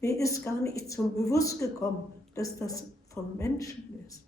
Mir ist gar nicht so bewusst gekommen, dass das von Menschen ist.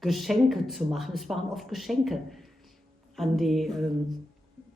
Geschenke zu machen, es waren oft Geschenke an die,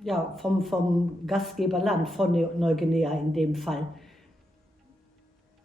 ja, vom Gastgeberland, von Neuguinea in dem Fall.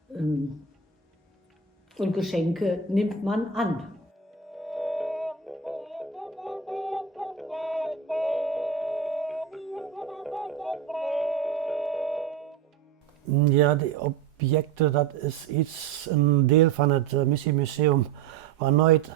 Und Geschenke nimmt man an. Ja, die objecten, dat is iets, een deel van het Missiemuseum waar nooit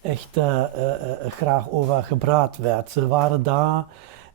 echt graag over gepraat werd. Ze waren daar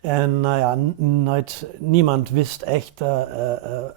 en nou ja, niemand wist echt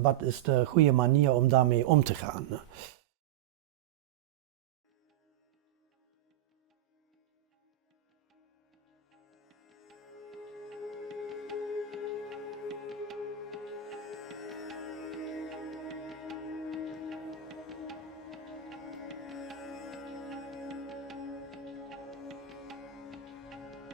wat is de goede manier om daarmee om te gaan.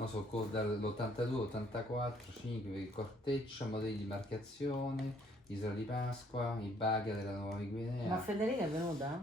Non so, dall'82, 84, 5, il corteccia, modelli di marcazione, Isola di Pasqua, i baga della Nuova Guinea. Ma Federica è venuta?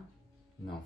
No.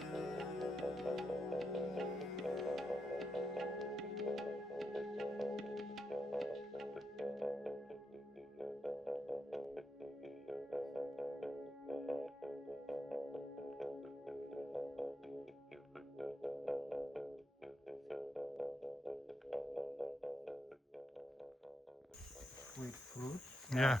Sweet fruit. Ja.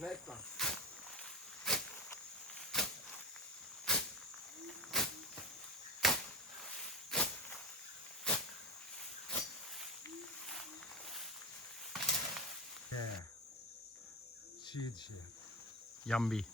Lekker. Ja. Jeetje. Jambi.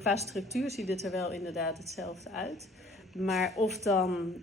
Qua structuur ziet het er wel inderdaad hetzelfde uit. Maar of dan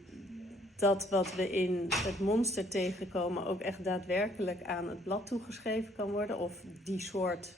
dat wat we in het monster tegenkomen ook echt daadwerkelijk aan het blad toegeschreven kan worden, of die soort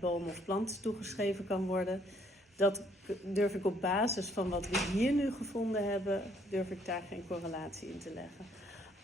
boom of plant toegeschreven kan worden, dat durf ik op basis van wat we hier nu gevonden hebben, durf ik daar geen correlatie in te leggen.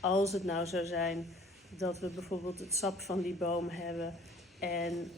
Als het nou zou zijn dat we bijvoorbeeld het sap van die boom hebben en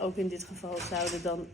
ook in dit geval zouden dan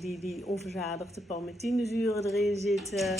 die onverzadigde palmitinezuren erin zitten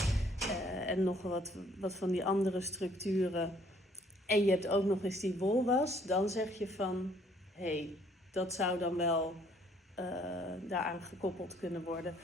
en nog wat van die andere structuren. En je hebt ook nog eens die wolwas, dan zeg je van hé, dat zou dan wel daaraan gekoppeld kunnen worden.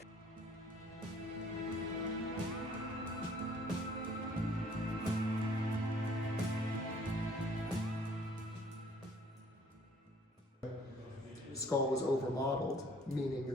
Skull was overmodeled, meaning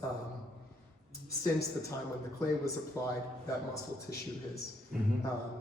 that since the time when the clay was applied, that muscle tissue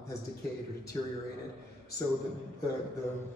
has decayed or deteriorated. So the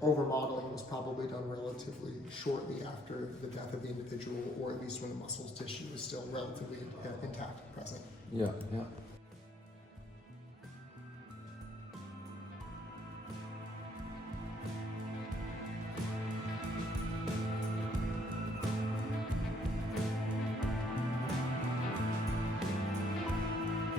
overmodeling was probably done relatively shortly after the death of the individual, or at least when the muscle tissue was still relatively intact and present. Yeah, yeah.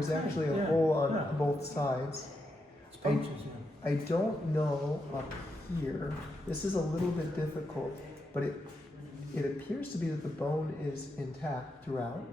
there's actually a hole on both sides. I don't know up here. This is a little bit difficult, but it appears to be that the bone is intact throughout.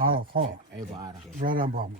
Oh, cool. Right on, Bob.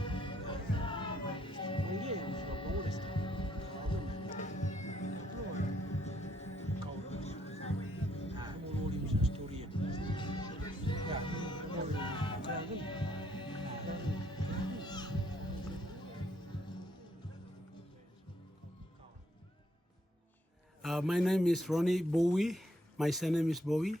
My name is Ronnie Bowie. My surname is Bowie.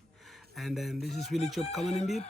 And then this is village of Kamenembit.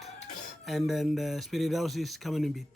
And then the Spirit House is Kamenembit.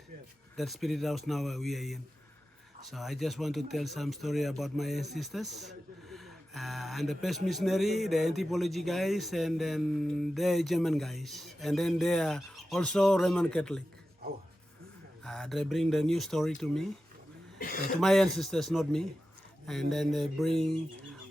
That Spirit House now we are in. So I just want to tell some story about my ancestors. And the past missionary, the anthropology guys, and then the German guys. And then they are also Roman Catholic. They bring the new story to me, to my ancestors, not me. And then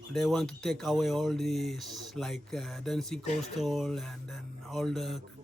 they want to take away all these like dancing coastal and then all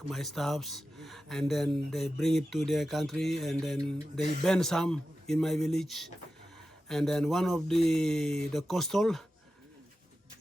my stuffs, and then they bring it to their country, and then they ban some in my village. And then one of the coastal,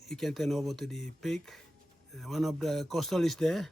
you can turn over to the pig. One of the coastal is there.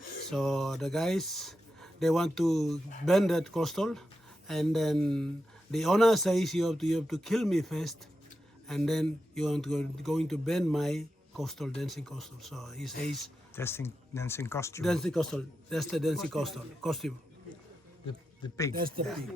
So the guys, they want to ban that coastal, and then the owner says you have to kill me first, and then you are going to ban my dancing coastal. So he says Dancing costume. dancing coastal. That's the dancing costume. The pig. That's the pig.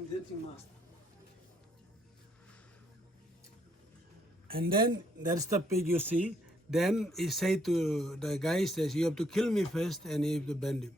And then that's the pig you see. Then he say to the guy, says you have to kill me first, and you have to ban him.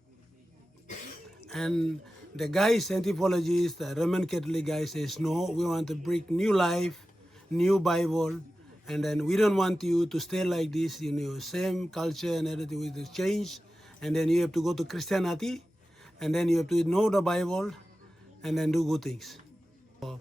And the guys, anthropologists, the Roman Catholic guy says, no, we want to bring new life, new Bible, and then we don't want you to stay like this, same culture and everything with the change, and then you have to go to Christianity, and then you have to know the Bible, and then do good things. So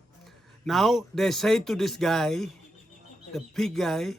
now they say to this guy, the pig guy,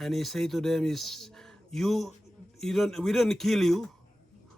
and he say to them is, we don't kill you,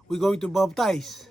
we're going to baptize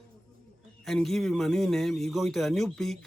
and give him a new name. You're going to a new pig,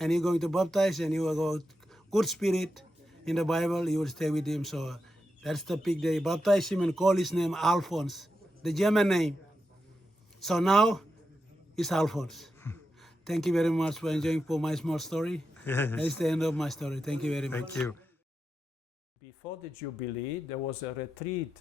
and you're going to baptize, and you will go good spirit in the Bible, you will stay with him. So that's the pig. They baptize him and call his name Alphonse, the German name. So now it's Alphonse. Thank you very much for enjoying for my small story. Yes. That's the end of my story. Thank you very much. Thank you. Before the Jubilee, there was a retreat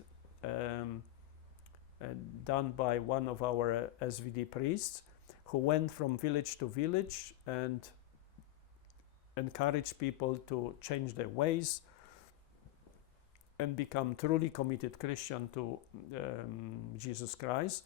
done by one of our SVD priests, who went from village to village and encouraged people to change their ways and become truly committed Christian to Jesus Christ.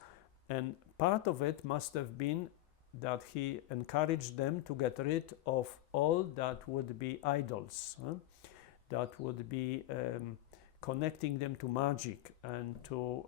And part of it must have been that he encouraged them to get rid of all that would be idols, that would be connecting them to magic and to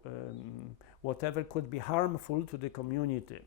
whatever could be harmful to the community.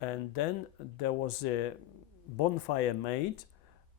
And then there was a bonfire made,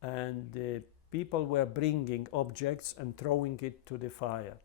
and the people were bringing objects and throwing it to the fire.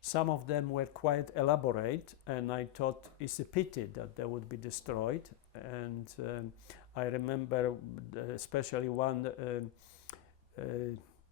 Some of them were quite elaborate, and I thought it's a pity that they would be destroyed. And I remember especially one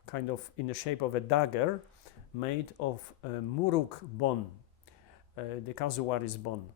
kind of in the shape of a dagger made of muruk bone, the Kazuwaris bone,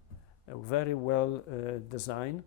very well designed,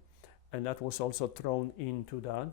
and that was also thrown into that.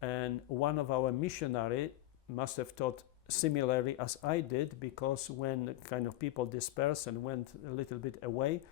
And one of our missionary must have thought similarly as I did, because when kind of people dispersed and went a little bit away,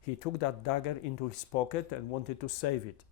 he took that dagger into his pocket and wanted to save it.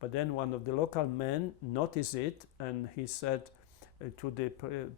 But then one of the local men noticed it, and he said to the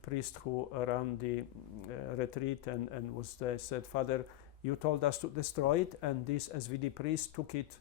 priest who ran the retreat and was there, said, "Father, you told us to destroy it," and this SVD priest took it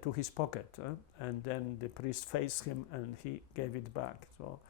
to his pocket, and then the priest faced him and he gave it back. So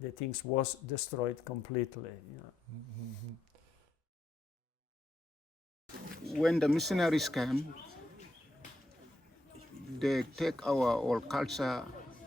the things was destroyed completely. When the missionaries came, they take our old culture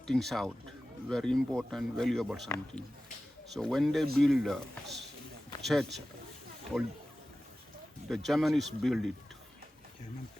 things out, very important, valuable something. So when they build a church, or the Germans build it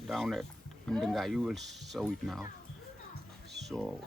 down at Indanga, you will saw it now. So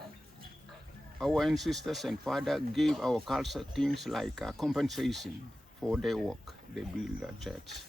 our ancestors and father gave our culture things like compensation for their work. They build a church.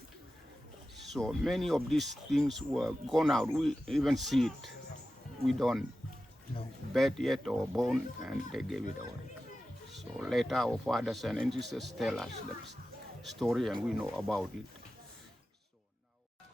So many of these things were gone out. We even see it. We don't bed yet or bone, and they gave it away. So later our fathers and ancestors tell us the story, and we know about it.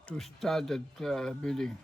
To start that building,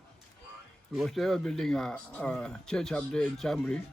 because they were building a church up there in Chamri.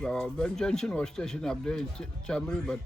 So Ben Johnson was stationed up there in Chamri, but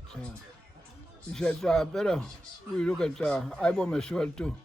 he said, better we look at Ibom as well too.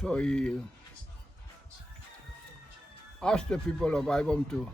So he asked the people of Ibom to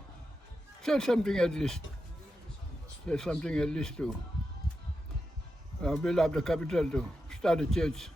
say something at least to build up the capital, to start a church.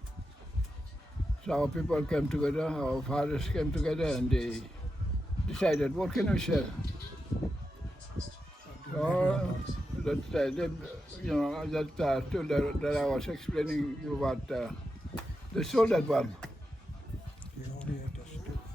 So our people came together, our fathers came together, and they decided, what can we sell? So that I was explaining you about, they sold that one.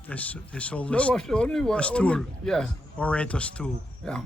They sold That was the only one. a stool. Yeah. Orator's stool. Yeah.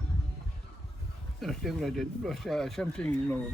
Something like that. It was something, you know,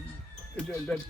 that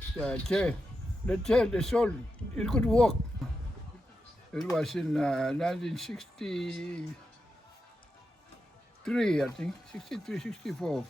chair they sold, it could walk. It was in 1963, I think, 63, 64.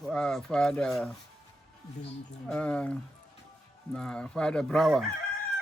Father Brower,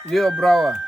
Leo Brower,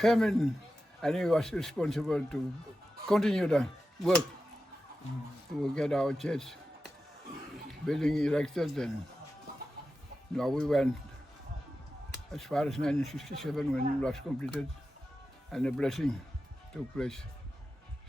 came in, and he was responsible to continue the work to get our church building erected, and now we went as far as 1967 when it was completed and the blessing took place.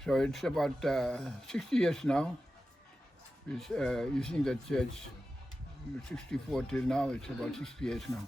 So it's about 60 years now, using that church. 64 till now, it's about 60 years now.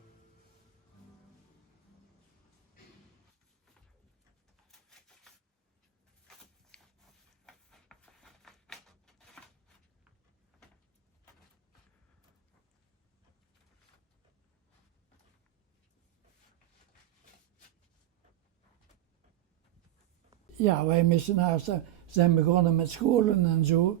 Ja, wij missionarissen zijn begonnen met scholen en zo,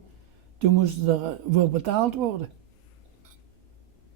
toen moest er voor betaald worden.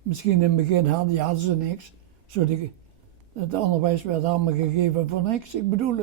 Misschien in het begin hadden ze niks. Het onderwijs werd allemaal gegeven voor niks. Ik bedoel,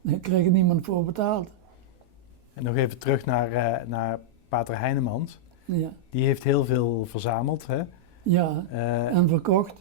daar kreeg niemand voor betaald. En nog even terug naar Pater Heinemans. Ja. Die heeft heel veel verzameld. Hè? Ja, en verkocht.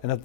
En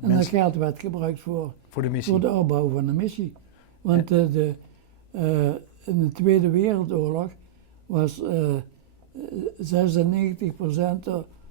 dat geld werd gebruikt voor de missie. Voor de opbouw van de missie. Want in de Tweede Wereldoorlog was 96%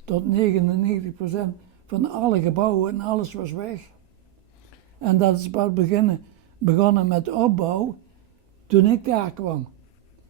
tot 99% van alle gebouwen en alles was weg. En dat is pas begonnen met opbouw toen ik daar kwam,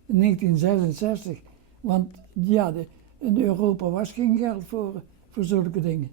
in 1966. Want ja, in Europa was geen geld voor zulke dingen.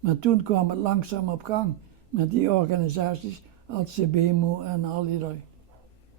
Maar toen kwam het langzaam op gang met die organisaties als CBMO en al die lui.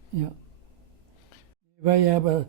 Ja. Wij hebben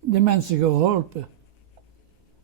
de mensen geholpen,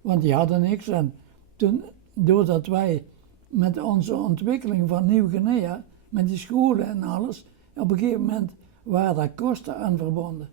want die hadden niks. En toen, doordat wij met onze ontwikkeling van Nieuw-Guinea, met die scholen en alles, op een gegeven moment waren daar kosten aan verbonden.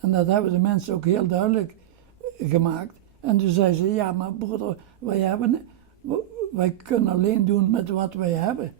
En dat hebben de mensen ook heel duidelijk gemaakt. En toen zeiden ze, ja maar broeder, wij kunnen alleen doen met wat wij hebben.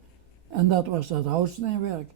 En dat was dat houtsnijwerk.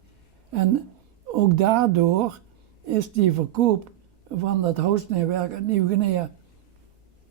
En ook daardoor is die verkoop van dat houtsnijwerk uit Nieuw-Guinea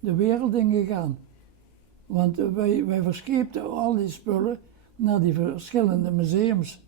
de wereld ingegaan. Want wij verscheepten al die spullen naar die verschillende museums.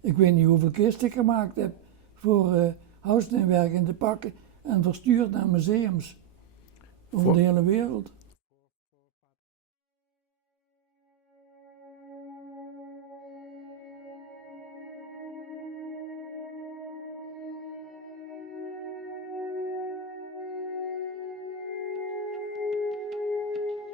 Ik weet niet hoeveel kisten ik gemaakt heb voor houtsnijwerk in te pakken en verstuurd naar museums over de hele wereld.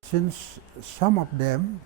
Since some of them,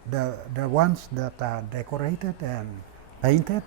the ones that are decorated and painted,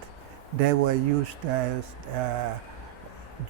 they were used as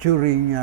during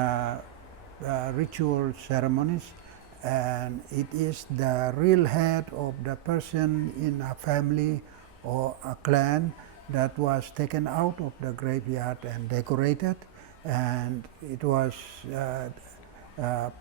ritual ceremonies, and it is the real head of the person in a family or a clan that was taken out of the graveyard and decorated, and it was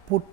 put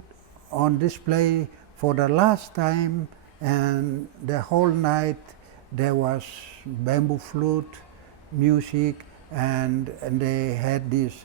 on display for the last time, and the whole night there was bamboo flute music, and they had this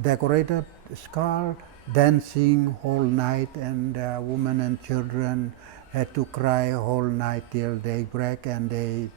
decorated skull dancing whole night, and women and children had to cry whole night till daybreak, and they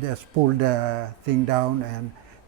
just pulled the thing down,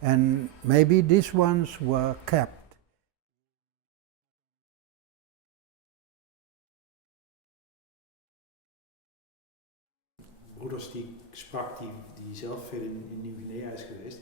and maybe these ones were kept. Broeders die ik sprak, die zelf veel in Nieuw-Guinea is geweest,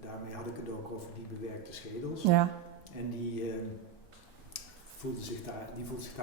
daarmee had ik het ook over die bewerkte schedels. Ja. En die voelde zich daar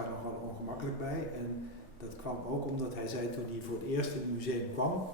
nogal ongemakkelijk bij. En dat kwam ook omdat hij zei, toen hij voor het eerst in het museum kwam,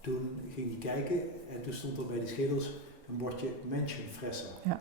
toen ging hij kijken en toen stond er bij die schedels een bordje Menschenfresser. Ja.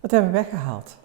Dat hebben we weggehaald.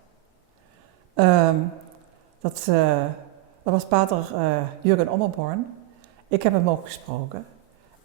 Dat was pater Jurgen Ommerborn. Ik heb hem ook gesproken.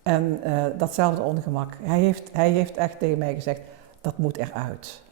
En datzelfde ongemak. Hij heeft echt tegen mij gezegd, dat moet eruit.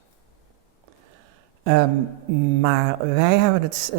Maar wij hebben het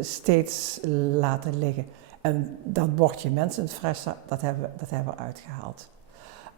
steeds laten liggen. En dat bordje Menschenfresser, dat hebben we uitgehaald.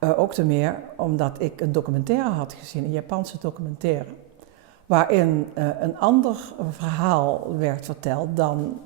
Ook te meer omdat ik een documentaire had gezien, een Japanse documentaire, waarin een ander verhaal werd verteld dan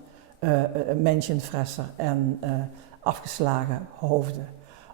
Menschenfresser en afgeslagen hoofden.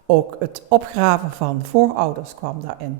Ook het opgraven van voorouders kwam daarin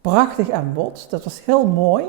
prachtig aan bod. Dat was heel mooi.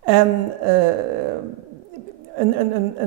En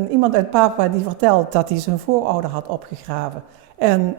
iemand uit Papua die vertelt dat hij zijn voorouder had opgegraven. En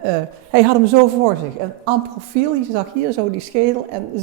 hij had hem zo voor zich. En aan profiel, je zag hier zo die schedel en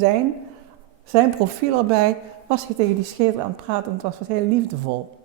zijn profiel erbij, was hij tegen die schedel aan het praten en het was heel liefdevol.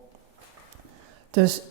Dus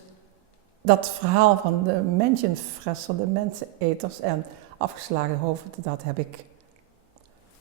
dat verhaal van de Menschenfresser, de menseneters en afgeslagen hoofden, dat heb ik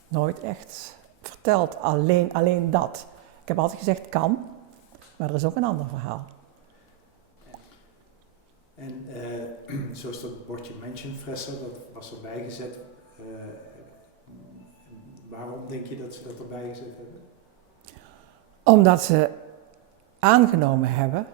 nooit echt verteld. Alleen dat. Ik heb altijd gezegd, kan, maar er is ook een ander verhaal. En zoals dat bordje mentionfresser, dat was erbij gezet. Waarom denk je dat ze dat erbij gezet hebben? Omdat ze aangenomen hebben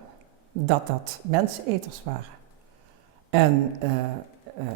dat dat menseneters waren. En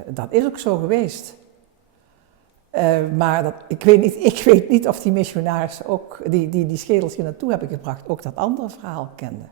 dat is ook zo geweest. Maar ik weet niet of die missionarissen ook, die schedels hier naartoe hebben gebracht, ook dat andere verhaal kenden.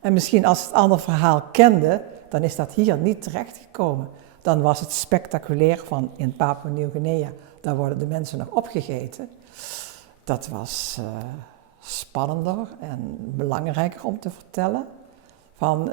En misschien als ze het andere verhaal kenden, dan is dat hier niet terechtgekomen. Dan was het spectaculair van in Papua New Guinea, daar worden de mensen nog opgegeten. Dat was spannender en belangrijker om te vertellen. Van,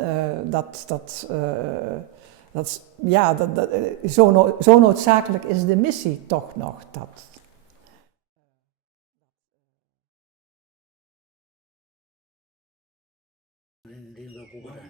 zo noodzakelijk is de missie toch nog.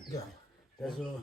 Ja, dat is zo.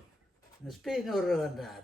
Een speler daar.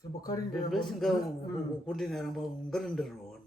De blessing go continue to grinder one.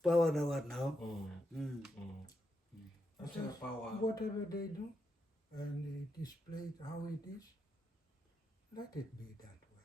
Power now what now? Whatever they do, and they display how it is, let it be that way.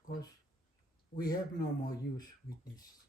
Because we have no more use with this.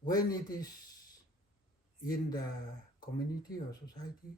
When it is in the community or society,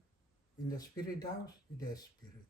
in the spirit house, it has spirit.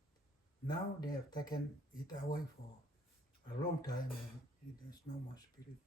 Now they have taken it away for a long time and it is no more spirit.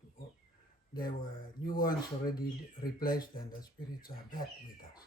There were new ones already replaced and the spirits are back with us.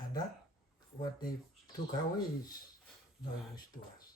And that, what they took away is no use to us.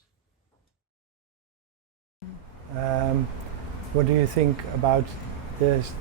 What do you think about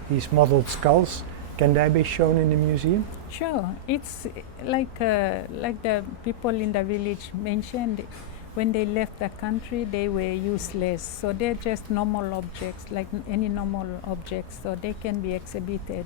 these modeled skulls? Can they be shown in the museum? Sure, it's like the people in the village mentioned, when they left the country they were useless, so they're just normal objects, like any normal objects, so they can be exhibited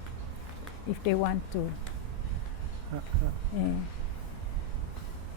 if they want to.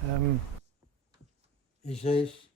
Yeah. He says,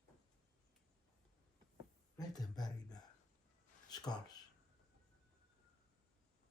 let them bury the skulls.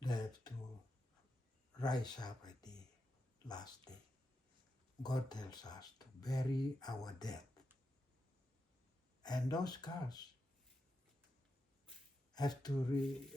They have to rise up at the last day. God tells us to bury our dead. And those skulls have to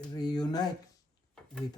reunite with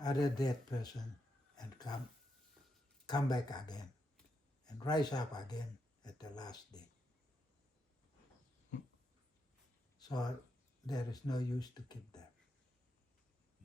other dead person and come back again and rise up again at the last day. So there is no use to keep them.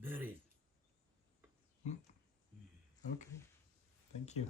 Buried. Okay, thank you.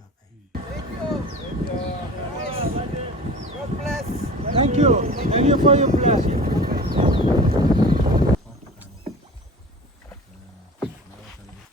God bless. Thank you. Thank you for your blessing.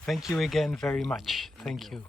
Thank you again very much. Thank you.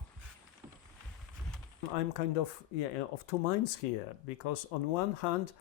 I'm kind of two minds here, because on one hand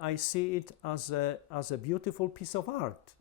I see it as a beautiful piece of art.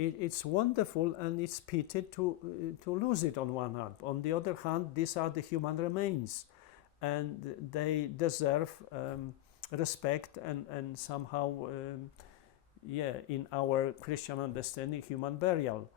It's wonderful and it's pity to lose it on one hand. On the other hand, these are the human remains and they deserve respect and somehow, in our Christian understanding, human burial.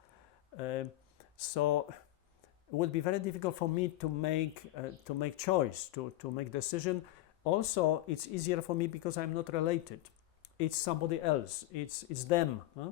So it would be very difficult for me to make choice, to make decision. Also, it's easier for me because I'm not related. It's somebody else. It's them. Huh?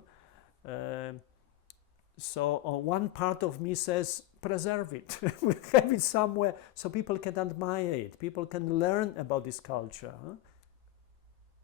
So one part of me says, preserve it, we have it somewhere so people can admire it, people can learn about this culture. Huh?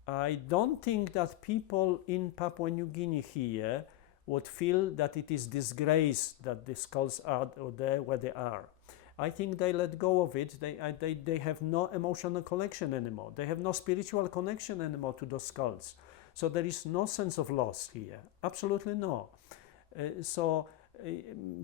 I don't think that people in Papua New Guinea here would feel that it is disgrace that the skulls are there where they are. I think they let go of it. They have no emotional connection anymore. They have no spiritual connection anymore to those skulls. So there is no sense of loss here, absolutely no.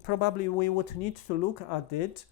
Probably we would need to look at it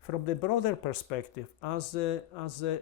from the broader perspective as a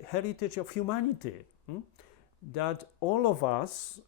heritage of humanity, that all of us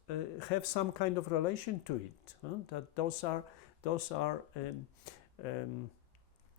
have some kind of relation to it, that those are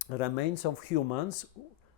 remains of humans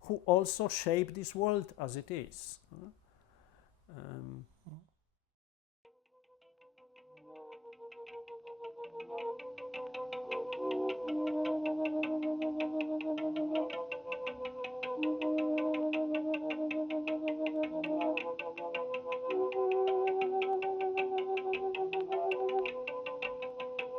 who also shape this world as it is.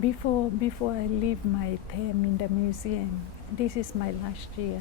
before I leave my term in the museum, this is my last year.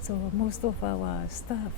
So most of our staff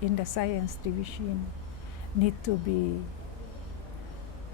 in the science division need to be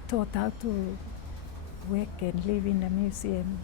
taught how to work and live in the museum,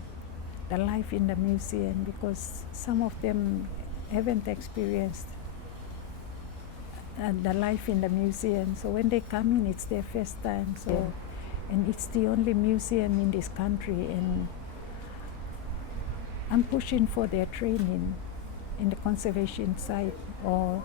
the life in the museum, because some of them haven't experienced the life in the museum. So when they come in, it's their first time. So, and it's the only museum in this country, and I'm pushing for their training in the conservation side, or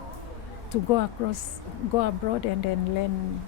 to go abroad and then learn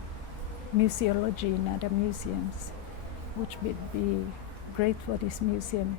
museology in other museums, which would be great for this museum.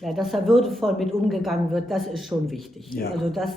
Ja, dass da würdevoll mit umgegangen wird, das ist schon wichtig. Ja. Also das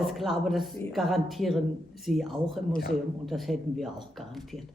ist klar, aber das garantieren Sie auch im Museum, und das hätten wir auch garantiert.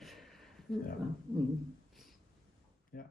Ja. Mhm. Ja.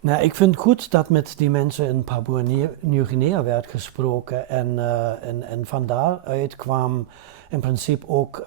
Nou, ik vind het goed dat met die mensen in Papua New Guinea werd gesproken en van daaruit kwam in principe ook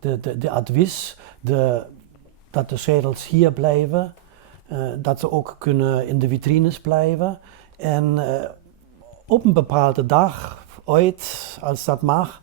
de advies dat de schedels hier blijven, dat ze ook kunnen in de vitrines blijven en op een bepaalde dag ooit, als dat mag,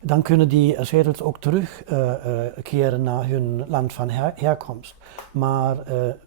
dan kunnen die schedels ook terugkeren naar hun land van herkomst. Maar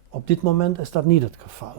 op dit moment is dat niet het geval.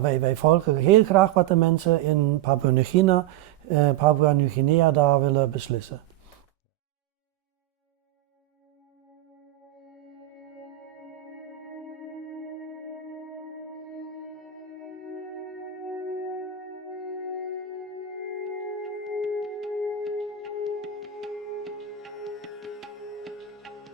Wij volgen heel graag wat de mensen in Papua New Guinea daar willen beslissen.